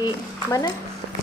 di mana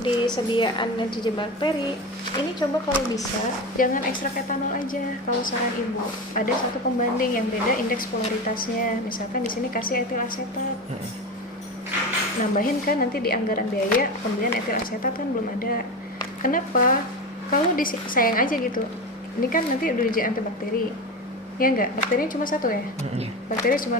disediaan nitrogen bakteri ini, coba kalau bisa jangan ekstrak etanol aja. Kalau saran ibu ada satu pembanding yang beda indeks polaritasnya, misalkan di sini kasih etil asetat, nambahin kan nanti di anggaran biaya pembelian etil asetat kan belum ada. Kenapa? Kalau sayang aja gitu, ini kan nanti udah uji antibakteri ya enggak, bakterinya cuma satu ya, bakteri cuma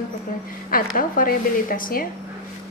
atau variabilitasnya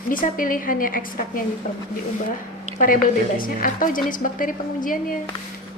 bisa pilihannya ekstraknya diubah, variabel bebasnya atau jenis bakteri pengujiannya,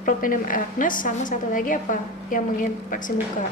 Propionum acnes sama satu lagi apa yang menginfeksi muka,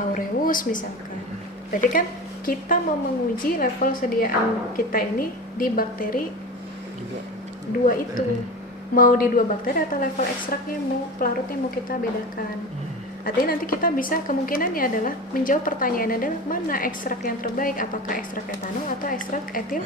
aureus misalkan. Berarti kan kita mau menguji level sediaan kita ini di bakteri dua itu, mau di dua bakteri atau level ekstraknya mau pelarutnya mau kita bedakan. Artinya nanti kita bisa, kemungkinannya adalah menjawab pertanyaan adalah mana ekstrak yang terbaik, apakah ekstrak etanol atau ekstrak etil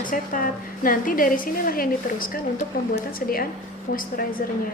asetat. Nanti dari sinilah yang diteruskan untuk pembuatan sediaan moisturizernya.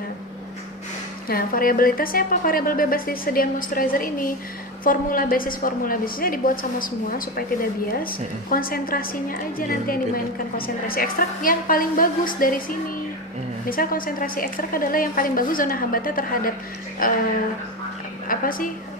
Nah, variabilitasnya apa? Variabel bebas di sediaan moisturizer ini, formula basisnya dibuat sama semua supaya tidak bias. Konsentrasinya aja nanti yang dimainkan, konsentrasi ekstrak yang paling bagus dari sini. Misal konsentrasi ekstrak adalah yang paling bagus, zona hambatnya terhadap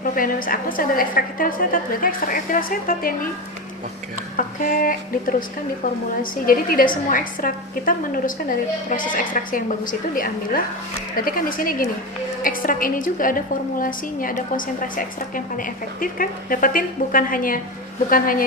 Propionum acnes adalah ekstrak etil asetat, berarti ekstrak etil asetat yang dipakai diteruskan di formulasi. Jadi tidak semua ekstrak kita meneruskan dari proses ekstraksi yang bagus itu diambillah. Berarti kan di sini gini, ekstrak ini juga ada formulasinya, ada konsentrasi ekstrak yang paling efektif kan. Dapetin bukan hanya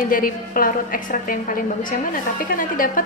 dari pelarut ekstrak yang paling bagus yang mana, tapi kan nanti dapat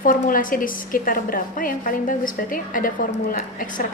formulasi di sekitar berapa yang paling bagus. Berarti ada formula ekstrak,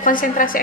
konsentrasi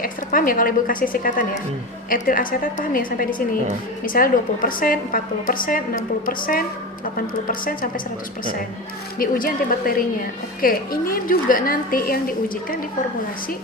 ekstrak, paham ya kalau ibu kasih singkatan ya? Etil asetat paham ya sampai di sini? Misalnya 20%, 40%, 60%, 80% sampai 100%. Diuji antibakterinya. Oke, ini juga nanti yang diujikan di formulasi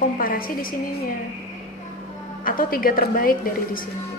komparasi di sininya. Atau 3 terbaik dari di sini.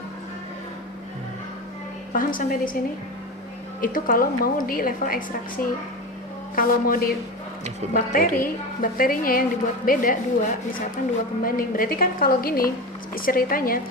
Paham sampai di sini? Itu kalau mau di level ekstraksi. Kalau mau di bakterinya yang dibuat beda misalkan 2 pembanding. Berarti kan kalau gini ceritanya,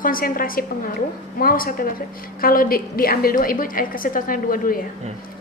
konsentrasi pengaruh mau satu level. Kalau diambil 2, ibu kasih contohnya 2 dulu ya.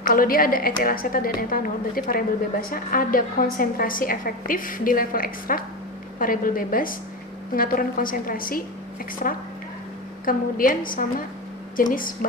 Kalau dia ada etil asetat dan etanol, berarti variabel bebasnya ada konsentrasi efektif di level ekstrak, variabel bebas, pengaturan konsentrasi ekstrak, kemudian sama jenis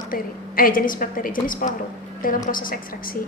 pelarut dalam proses ekstraksi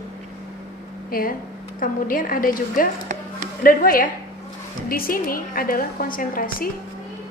ya. Kemudian ada 2 ya di sini adalah konsentrasi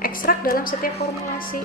ekstrak dalam setiap formulasi.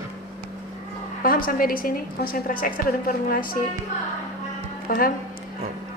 Paham sampai di sini? Konsentrasi ekstrak dalam formulasi, paham?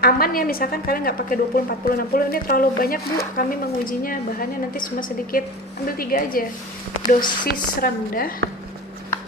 Aman ya, misalkan kalian nggak pakai 20, 40, 60, ini terlalu banyak bu, kami mengujinya bahannya nanti cuma sedikit, ambil 3 aja. Dosis rendah,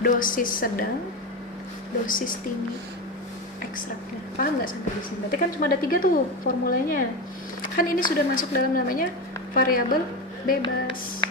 dosis sedang, dosis tinggi ekstraknya. Paham nggak sampai di sini? Berarti kan cuma ada 3 tuh formulanya. Kan ini sudah masuk dalam namanya variabel bebas.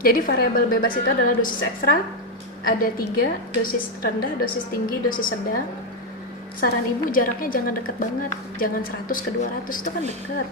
Jadi variabel bebas itu adalah dosis ekstrak, ada 3, dosis rendah, dosis tinggi, dosis sedang. Saran ibu jaraknya jangan dekat banget, jangan 100 ke 200, itu kan dekat.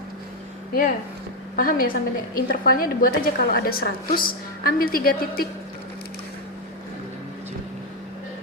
Ya, paham ya, sampai intervalnya dibuat aja kalau ada 100, ambil 3 titik.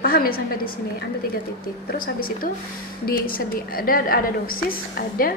Paham ya sampai di sini, ambil 3 titik. Terus habis itu ada dosis, ada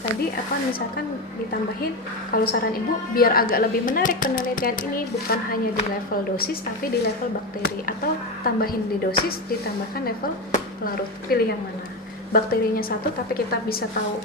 tadi misalkan ditambahin. Kalau saran ibu biar agak lebih menarik penelitian ini, bukan hanya di level dosis tapi di level bakteri, atau tambahin di dosis ditambahkan level pelarut. Pilih yang mana? Bakterinya satu tapi kita bisa tahu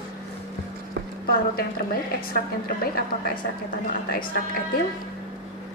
pelarut yang terbaik, ekstrak yang terbaik, apakah ekstrak etanol atau ekstrak etil,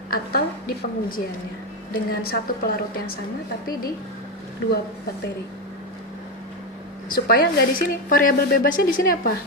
atau di pengujiannya dengan satu pelarut yang sama tapi di 2 bakteri. Supaya nggak di sini variabel bebasnya di sini apa?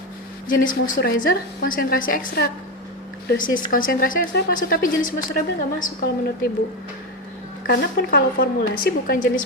Jenis moisturizer, konsentrasi ekstrak, dosis konsentrasi ekstrak masuk, tapi jenis moisturizer nggak masuk kalau menurut ibu. Karena pun kalau formulasi bukan jenis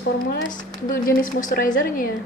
moisturizernya.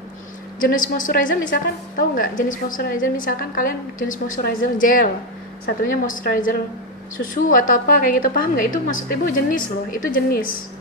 Jenis moisturizer misalkan, tahu nggak jenis moisturizer, misalkan kalian jenis moisturizer gel, satunya moisturizer susu atau apa kayak gitu, paham nggak? Itu maksud ibu jenis loh, itu jenis.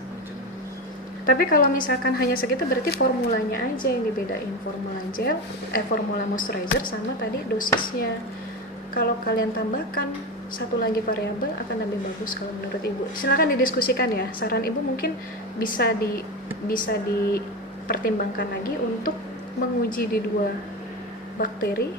Tapi kalau misalkan hanya segitu berarti formulanya aja yang dibedain, formula gel, formula moisturizer sama tadi dosisnya. Kalau kalian tambahkan satu lagi variabel akan lebih bagus kalau menurut ibu. Silakan didiskusikan ya. Saran ibu mungkin bisa pertimbangkan lagi untuk menguji di 2 bakteri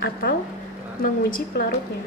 atau menguji pelarutnya.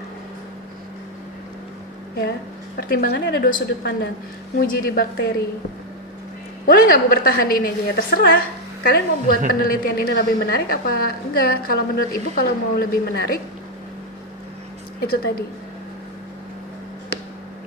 Ya, pertimbangannya ada 2 sudut pandang. Nguji di bakteri, boleh nggak Bu bertahan di ini aja ya, terserah. Kalian mau buat penelitian ini lebih menarik apa enggak? Kalau menurut Ibu kalau mau lebih menarik, itu tadi.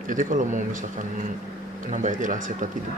Jadi kalau mau misalkan nambah etil asetat itu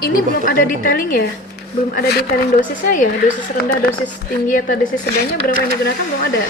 Ini belum ada detailing ya? Belum ada detailing dosisnya ya? Dosis rendah, dosis tinggi atau dosis sedangnya berapa yang digunakan belum ada?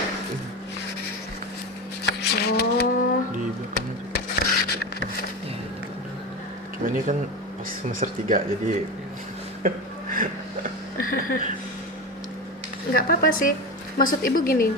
Oh, di belakang aja. Cuma ini kan pas semester 3 jadi nggak apa-apa sih. Maksud Ibu gini,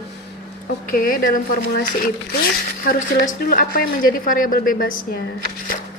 oke, dalam formulasi itu harus jelas dulu apa yang menjadi variabel bebasnya.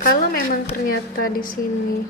Kalau memang ternyata di sini,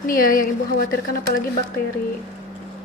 ini ya yang Ibu khawatirkan apalagi bakteri,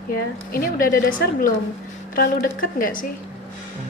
ya. Ini udah ada dasar belum? Terlalu dekat nggak sih?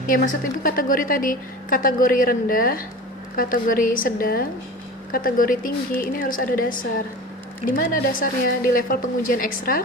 Ya maksud Ibu kategori tadi, kategori rendah, kategori sedang, kategori tinggi, ini harus ada dasar. Di mana dasarnya? Di level pengujian ekstrak.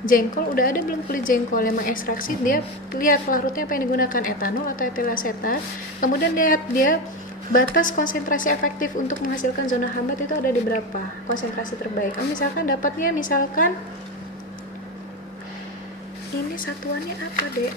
Jengkol udah ada belum kulit jengkol yang mengekstraksi, dia lihat pelarutnya apa yang digunakan, etanol atau etil asetat. Kemudian lihat dia batas konsentrasi efektif untuk menghasilkan zona hambat itu ada di berapa, konsentrasi terbaik. Misalkan dapatnya misalkan ini satuannya apa, Dek?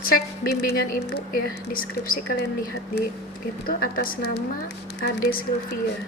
Cek bimbingan Ibu ya, deskripsi kalian lihat di itu atas nama Ade Sylvia.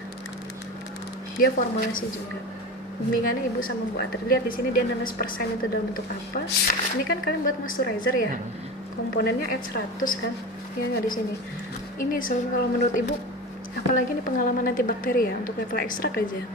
Dia formulasi juga. Bimbingannya Ibu sama Bu Atri. Lihat di sini dia nulis persen itu dalam bentuk apa. Ini kan kalian buat moisturizer ya. Komponennya H100 kan. Ya nggak di sini. Ini kalau menurut Ibu, apalagi ini pengalaman antibakteri ya untuk level ekstrak aja.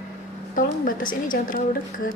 Tolong batas ini jangan terlalu dekat.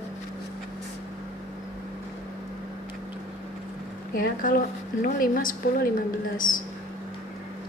Ya, kalau 0, 5, 10, 15.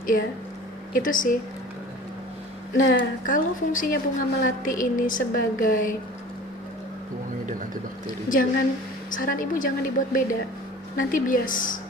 Ya, itu sih. Nah, kalau fungsinya bunga melati ini sebagai pewangi dan antibakteri. Jangan, saran Ibu jangan dibuat beda. Nanti bias.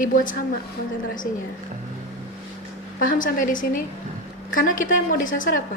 Dibuat sama konsentrasinya. Paham sampai di sini? Karena kita yang mau disasar apa?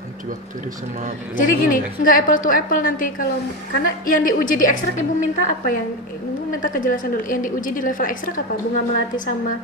Antibakteri sama Jadi gini, nggak apple to apple nanti kalau karena yang diuji di ekstrak Ibu minta apa, yang Ibu minta kejelasan dulu. Yang diuji di level ekstrak apa? Bunga melati sama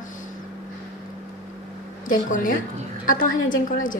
jengkol ya? Atau hanya jengkol aja?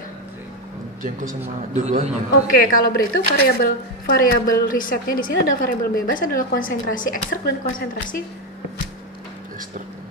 jengkol sama dua-duanya. Oke, kalau begitu variabel risetnya di sini ada variabel bebas adalah konsentrasi ekstrak dan konsentrasi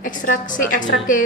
ekstrak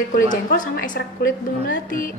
kulit jengkol sama ekstrak kulit bunga melati.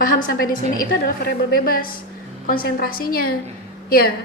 Paham sampai di sini? Itu adalah variabel bebas konsentrasinya. Ya.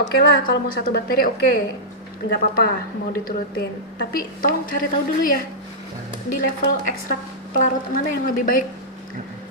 Oke lah, kalau mau satu bakteri oke, nggak apa-apa mau diturutin. Tapi tolong cari tahu dulu ya di level ekstrak pelarut mana yang lebih baik.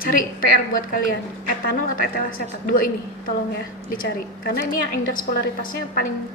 Cari PR buat kalian, etanol atau etil asetat, 2 ini tolong ya dicari. Karena ini yang indeks polaritasnya paling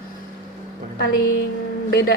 beda.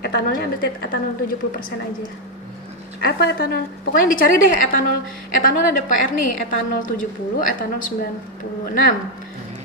Etanolnya ambil etanol 70% aja. Apa etanol? Pokoknya dicari deh etanol ada PR nih, etanol 70, etanol 96.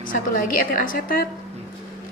Satu lagi etil asetat.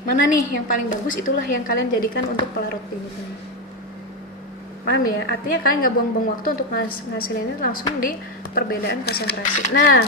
Mana nih yang paling bagus, itulah yang kalian jadikan untuk pelarut gitu. Paham ya? Artinya kalian nggak buang-buang waktu untuk ngasilin ini langsung di perbedaan konsentrasi. Nah,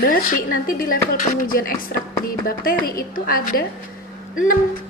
berarti nanti di level pengujian ekstrak di bakteri itu ada 6.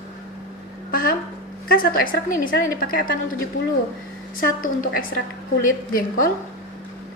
Paham? Kan satu ekstrak nih misalnya yang dipakai etanol 70. Satu untuk ekstrak kulit jengkol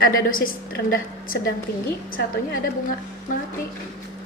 ada dosis rendah, sedang, tinggi. Satunya ada bunga melati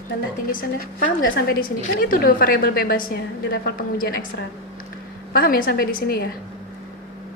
rendah, tinggi, sedang. Paham nggak sampai di sini? Kan itu 2 variabel bebasnya di level pengujian ekstrak. Paham ya sampai di sini ya?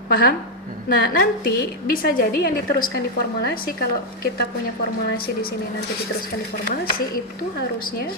Paham? Nah, nanti bisa jadi yang diteruskan di formulasi, kalau kita punya formulasi di sini nanti diteruskan di formulasi itu harusnya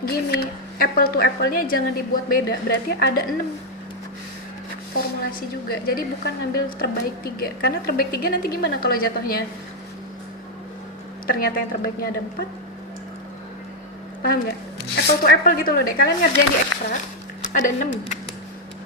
gini, apple to apple-nya jangan dibuat beda. Berarti ada 6 formulasi juga. Jadi bukan ngambil terbaik 3. Karena terbaik 3 nanti gimana kalau jatuhnya? Ternyata yang terbaiknya ada 4. Paham nggak? Apple to apple gitu loh deh. Kalian ngerjain di ekstrak ada 6.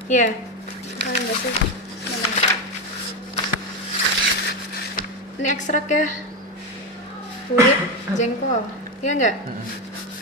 Iya. Paham nggak sih? Mana? Ini ekstrak ya. Kulit jengkol. Iya nggak?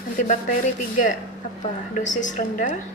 Antibakteri 3. Apa? Dosis rendah,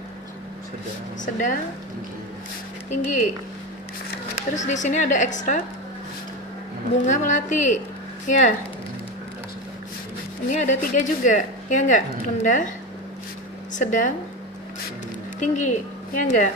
sedang, tinggi. Terus di sini ada ekstrak bunga melati, ya. Ini ada 3 juga, ya enggak? Rendah, sedang, tinggi, ya enggak?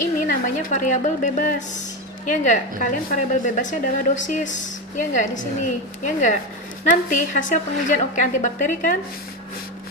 Ini namanya variabel bebas, ya enggak? Kalian variabel bebasnya adalah dosis, ya enggak di sini, ya enggak? Nanti hasil pengujian oke antibakteri kan,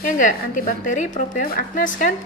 ya enggak? Antibakteri Propium Agnes kan,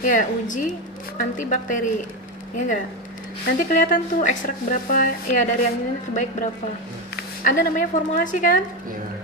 ya uji antibakteri, ya enggak? Nanti kelihatan tuh ekstrak berapa, ya dari yang ini terbaik berapa. Ada namanya formulasi kan,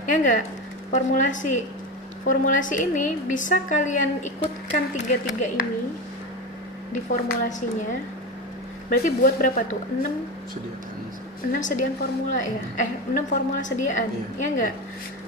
ya enggak? Formulasi ini bisa kalian ikutkan 3 ini di formulasinya. Berarti buat berapa tuh? 6 sediaan formula ya. 6 formula sediaan, ya enggak?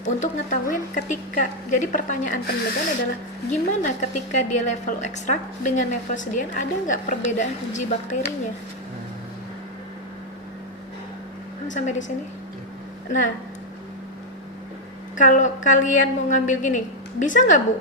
Untuk ngetahuin ketika, jadi pertanyaan penelitian adalah gimana ketika dia level ekstrak dengan level sediaan, ada nggak perbedaan uji bakterinya? Sampai di sini. Nah, kalau kalian mau ngambil gini, bisa nggak Bu?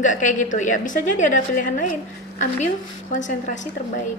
Nggak kayak gitu ya. Bisa jadi ada pilihan lain. Ambil konsentrasi terbaik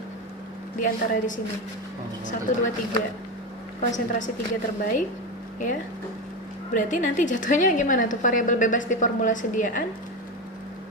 di antara di sini. 1, 2, 3. Konsentrasi 3 terbaik, ya. Berarti nanti jatuhnya gimana tuh variabel bebas di formula sediaan?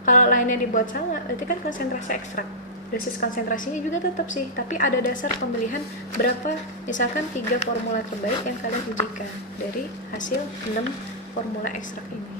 Kalau lainnya dibuat sama, berarti kan konsentrasi ekstrak. Dosis konsentrasinya juga tetap sih, tapi ada dasar pemilihan berapa, misalkan 3 formula terbaik yang kalian ujikan dari hasil 6 formula ekstrak ini.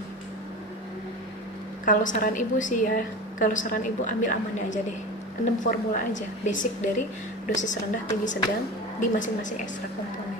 Kalau saran ibu sih ya, kalau saran ibu ambil amannya aja deh, 6 formula aja, basic dari dosis rendah, tinggi, sedang di masing-masing ekstrak komponen.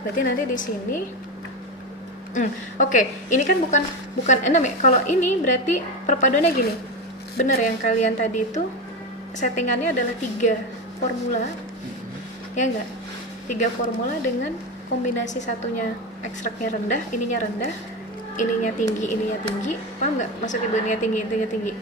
Berarti nanti di sini oke, ini kan bukan 6 ya. Kalau ini berarti perpaduannya gini. Bener yang kalian tadi itu settingannya adalah 3 formula. Ya enggak? 3 formula dengan kombinasi satunya ekstraknya rendah, ininya rendah, ininya tinggi. Paham enggak? Maksud ibu ininya tinggi.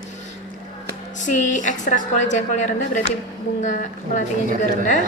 Si ekstrak kolajenkolnya rendah berarti bunga melatinya juga rendah.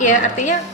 Ya, artinya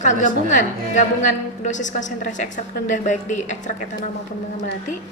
gabungan dosis konsentrasi ekstrak rendah baik di ekstrak etanol maupun bunga melati,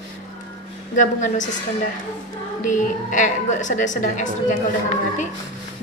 gabungan dosis rendah di sedang ekstrak jangkau dengan melati,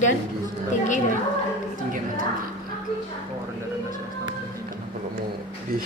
dan tinggi dan Kalau mau di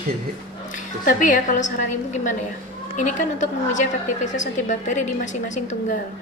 tapi ya kalau saran ibu gimana ya? Ini kan untuk menguji efektivitas antibakteri di masing-masing tunggal.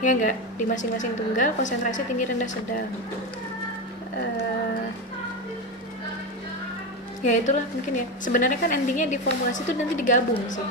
Ya enggak? Di masing-masing tunggal konsentrasi tinggi, rendah, sedang. Ya itulah mungkin ya. Sebenarnya kan endingnya di formulasi itu nanti digabung sih.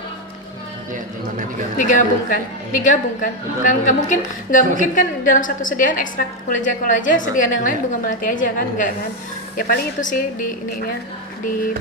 Digabung kan? Nggak mungkin kan dalam satu sediaan ekstrak kolajen sediaan yang lain bunga melati aja kan? Enggak kan? Ya paling itu sih di ininya di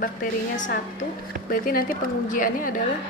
bakterinya satu. Berarti nanti pengujiannya adalah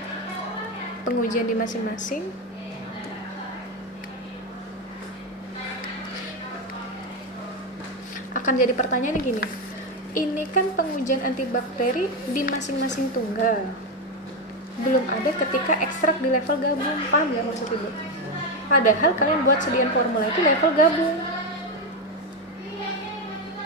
pengujian di masing-masing. Akan jadi pertanyaannya gini, ini kan pengujian antibakteri di masing-masing tunggal, belum ada ketika ekstrak di level gabung. Paham ya maksud ibu? Padahal kalian buat sediaan formula itu level gabung.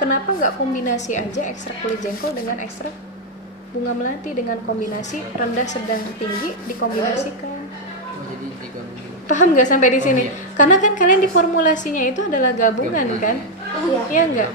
Kenapa nggak kombinasi aja ekstrak kulit jengkol dengan ekstrak bunga melati dengan kombinasi rendah, sedang, tinggi dikombinasikan? Jadi digabungin. Paham nggak sampai di sini? Karena kan kalian di formulasinya itu adalah gabungan kan? Iya nggak?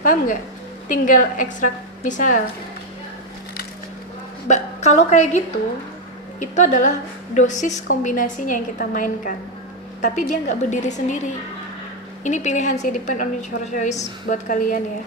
Paham nggak? Tinggal ekstrak misal. Kalau kayak gitu, itu adalah dosis kombinasinya yang kita mainkan. Tapi dia nggak berdiri sendiri. Ini pilihan sih, depend on your choice buat kalian ya.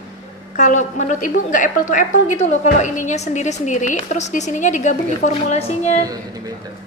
Kalau menurut ibu nggak apple to apple gitu loh. Kalau ininya sendiri-sendiri, terus di sininya digabung di formulasinya.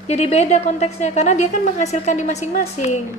Jadi beda konteksnya karena dia kan menghasilkan di masing-masing.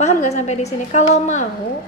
Paham nggak sampai di sini? Kalau mau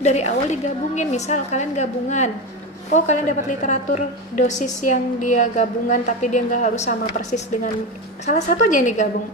dari awal digabungin. Misal kalian gabungan, kalian dapat literatur dosis yang dia gabungan tapi dia nggak harus sama persis dengan salah satu aja yang digabung.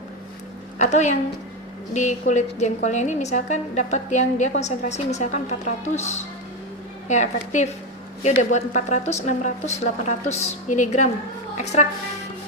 Atau yang di kulit jengkolnya ini misalkan dapat yang dia konsentrasi misalkan 400 ya efektif, dia udah buat 400, 600, 800 mg ekstrak.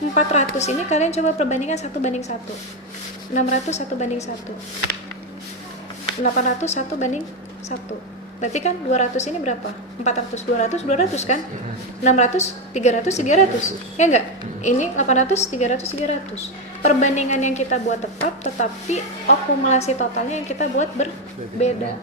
400 ini kalian coba perbandingkan 1:1, 600 1:1, 800 1:1, Berarti kan 200 ini berapa? 400, 200 kan? 600, 300, 300. Ya enggak? Ini 800, 300, 300. Perbandingan yang kita buat tetap, tetapi akumulasi totalnya yang kita buat berbeda.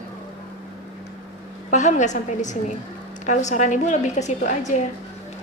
Paham nggak sampai di sini? Kalau saran ibu lebih ke situ aja.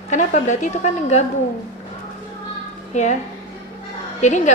Kenapa? Berarti itu kan gabung, ya. Jadi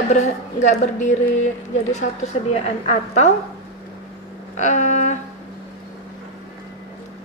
nggak berdiri jadi satu sediaan atau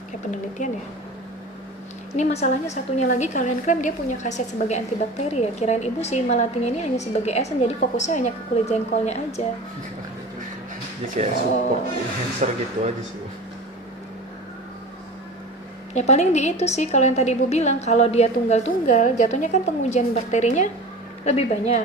kayak penelitian ya. Ini masalahnya satunya lagi, kalian klaim dia punya khasiat sebagai antibakteri ya. Kirain ibu sih malatinya ini hanya sebagai esen, jadi fokusnya hanya ke kulit jengkolnya aja. Dia kayak support enhancer gitu aja sih. Ya paling di itu sih, kalau yang tadi ibu bilang, kalau dia tunggal-tunggal, jatuhnya kan pengujian bakterinya lebih banyak.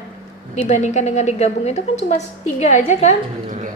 Dibandingkan dengan digabung itu kan cuma 3 aja kan?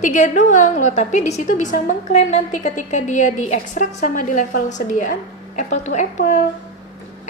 3 doang loh, tapi di situ bisa mengklaim nanti ketika dia diekstrak sama di level sediaan, apple to apple.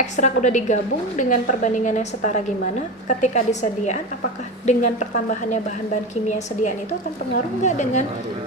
Ekstrak udah digabung dengan perbandingan yang setara gimana, ketika di sediaan, apakah dengan pertambahannya bahan-bahan kimia sediaan itu akan pengaruh nggak dengan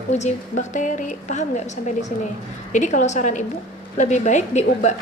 uji bakteri? Paham nggak sampai di sini? Jadi kalau saran ibu, lebih baik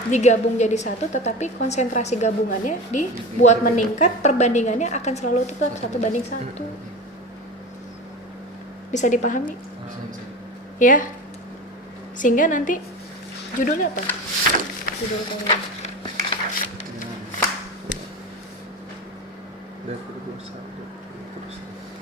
digabung jadi satu, tetapi konsentrasi gabungannya dibuat meningkat, perbandingannya akan selalu tetap 1:1. Bisa dipahami? Ya, sehingga nanti judulnya apa? Judul Korea.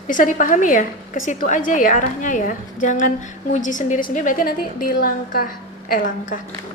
Bisa dipahami ya? Ke situ aja ya arahnya ya. Jangan nguji sendiri-sendiri, berarti nanti di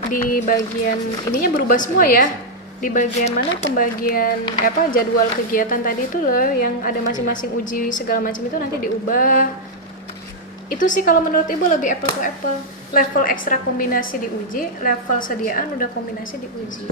di bagian ininya berubah semua ya. Di bagian mana pembagian jadwal kegiatan tadi itu loh yang ada masing-masing uji segala macam itu nanti diubah. Itu sih kalau menurut ibu lebih apple to apple. Level ekstra kombinasi diuji, level sediaan udah kombinasi diuji.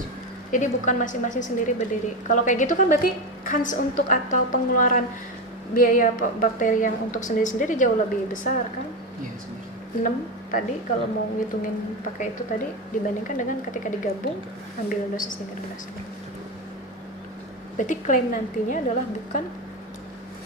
Jadi bukan masing-masing sendiri berdiri. Kalau kayak gitu kan berarti kans untuk atau pengeluaran biaya bakteri yang untuk sendiri-sendiri jauh lebih besar kan? Iya, sebenarnya. 6 tadi kalau mau ngitungin pakai itu tadi dibandingkan dengan ketika digabung ambil dosis 13. Berarti klaim nantinya adalah bukan,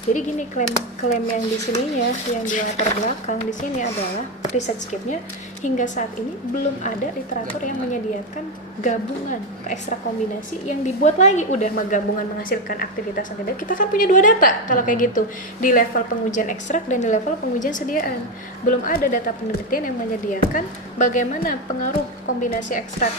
jadi gini, klaim yang di sininya, yang di latar belakang di sini adalah research kitnya hingga saat ini belum ada literatur yang menyediakan gabungan ekstra kombinasi yang dibuat lagi. Udah gabungan menghasilkan aktivitas antibiotik, kita kan punya 2 data kalau kayak gitu, di level pengujian ekstrak dan di level pengujian sediaan. Belum ada data penelitian yang menyediakan bagaimana pengaruh kombinasi ekstrak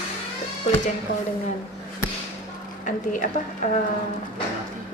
kulit jengkol dengan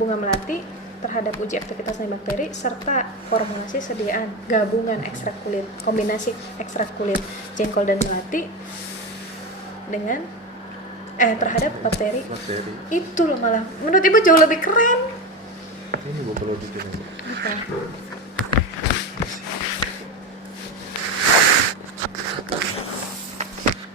bunga melati terhadap uji aktivitas bakteri serta formulasi sediaan gabungan ekstrak kulit, kombinasi ekstrak kulit jengkol dan melati dengan terhadap bakteri. Itu loh malah menurut ibu jauh lebih keren. Ini bakal bikin apa?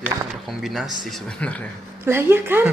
Dia ada kombinasi sebenarnya. Lah iya kan?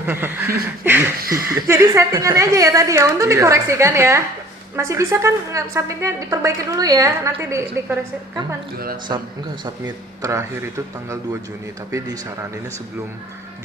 Jadi settingan aja ya tadi ya, untuk dikoreksikan ya. Masih bisa kan submitnya diperbaiki dulu ya, nanti dikoreksi. Kapan? Submit terakhir itu tanggal 2 Juni, tapi disaraninnya sebelum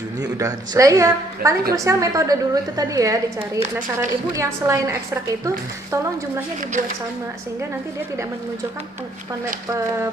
Juni udah disubmit. Lah iya, paling krusial metode dulu itu tadi ya dicari. Nah saran ibu yang selain ekstrak itu, tolong jumlahnya dibuat sama sehingga nanti dia tidak memunculkan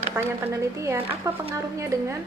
pertanyaan penelitian. Apa pengaruhnya dengan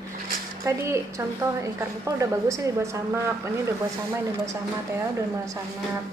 tadi contoh karbopol udah bagus ini dibuat sama, ini udah buat sama, ini buat sama, TA udah buat sama.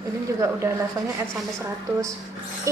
Ini juga udah levelnya F sampai 100.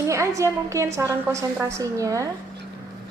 Ini aja mungkin saran konsentrasinya.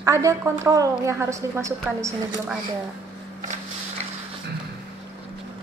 Ada kontrol yang harus dimasukkan di sini belum ada.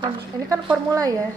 Ini kan formula ya.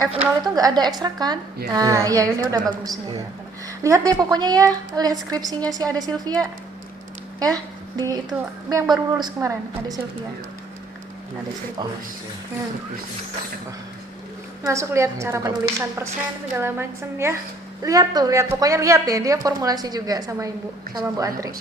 F0 itu nggak ada ekstrak kan? Yeah. Nah, Yeah. ya ini udah bagus nih. Yeah. Lihat deh pokoknya ya, lihat skripsinya si Ade Sylvia. Ya, di itu yang baru lulus kemarin, Ade Sylvia. Ade Sylvia. Masuk lihat cara penulisan persen segala macem ya. Lihat tuh, pokoknya lihat ya, dia formulasi juga sama ibu, sama Bu Adri.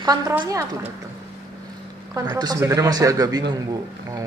Kontrolnya apa? Nah itu sebenarnya masih agak bingung Bu, mau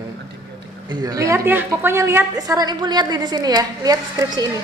Lihat ya, pokoknya lihat, saran ibu lihat di sini ya, lihat skripsi ini,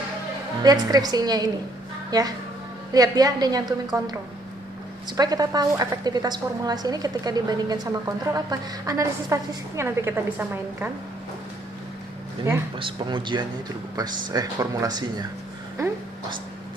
lihat skripsinya ini, ya, lihat dia ada nyantumin kontrol, supaya kita tahu efektivitas formulasi ini ketika dibandingkan sama kontrol apa, analisis statistiknya nanti kita bisa mainkan. Ini Ya. pas pengujiannya itu Bu, pas formulasinya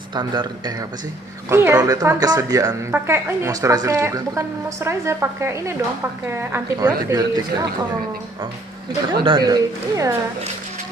Standar apa sih? Kontrolnya itu pakai kontrol. sediaan Pakai ini, moisturizer pakai juga. bukan moisturizer, pakai ini dong, pakai antibiotik. antibiotik ya. Oh, Oh, kan udah ada. antibiotik. Iya.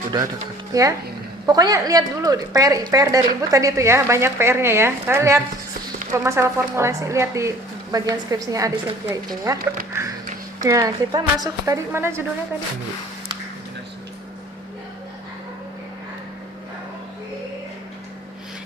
Udah ada kan. Ya. Pokoknya lihat dulu PR dari Ibu tadi itu ya, banyak PR-nya ya. Kalian lihat masalah formulasi, lihat di bagian skripsinya Adi Sylvia itu ya. Nah, kita masuk tadi, mana judulnya tadi? Ini.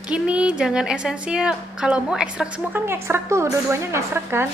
Gini, jangan esensial. Kalau mau ekstrak semua kan ngekstrak tuh, dua-duanya ngekstrak kan.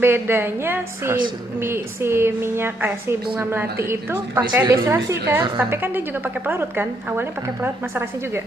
Bedanya si minyak si bunga melati itu pakai destilasi kan, tapi kan dia juga pakai pelarut kan. Awalnya pakai pelarut macerasi juga.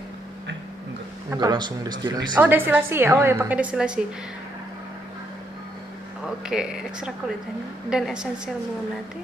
Enggak langsung destilasi. Oh, destilasi ya. Oh, ya pakai destilasi. Oke, ekstrak kulit dan esensial bunga melati.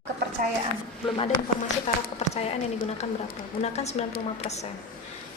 Kepercayaan, belum ada informasi taraf kepercayaan yang digunakan berapa. Gunakan 95%.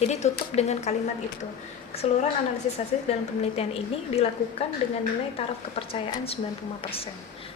Jadi tutup dengan kalimat itu. Keseluruhan analisis statistik dalam penelitian ini dilakukan dengan nilai taraf kepercayaan 95%.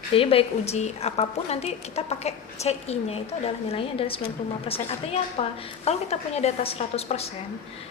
Jadi baik uji apapun nanti kita pakai CI-nya itu adalah nilainya adalah 95%. Artinya apa? Kalau kita punya data 100%,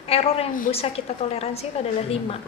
error yang bisa kita toleransi itu adalah 5.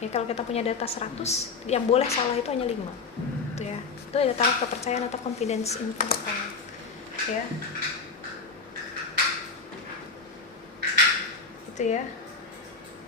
Ya, kalau kita punya data 100, yang boleh salah itu hanya 5. Itu ya. Itu ada taraf kepercayaan atau confidence interval. Ya. Itu ya.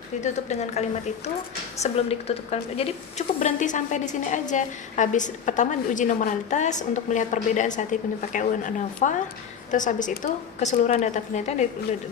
Ditutup dengan kalimat itu. Sebelum ditutup kalimat, jadi cukup berhenti sampai di sini aja. Habis pertama uji nominalitas untuk melihat perbedaan saat itu dipakai UN ANOVA. Terus habis itu keseluruhan data penelitian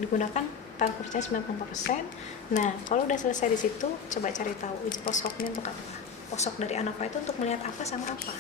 digunakan taraf kepercayaan 94%. Nah, kalau udah selesai di situ, coba cari tahu uji post hoc-nya untuk apa. Post hoc dari ANOVA itu untuk melihat apa sama apa.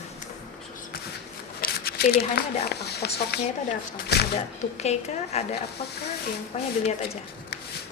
Pilihannya ada apa? Post hoc-nya itu ada apa? Ada 2K kah? Ada apakah? Ya, pokoknya dilihat aja.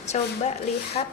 Coba lihat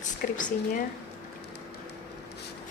skripsinya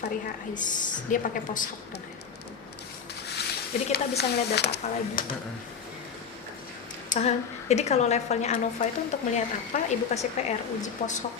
Fariha Ais, dia pakai post hoc. Jadi kita bisa ngeliat data apa lagi. Paham? Jadi kalau levelnya ANOVA itu untuk melihat apa, Ibu kasih PR uji post hoc.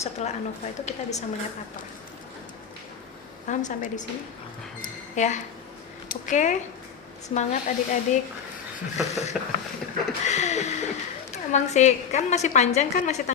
Setelah ANOVA itu kita bisa melihat apa. Paham sampai di sini? Ya. Oke. Semangat adik-adik. Emang sih kan masih panjang kan, masih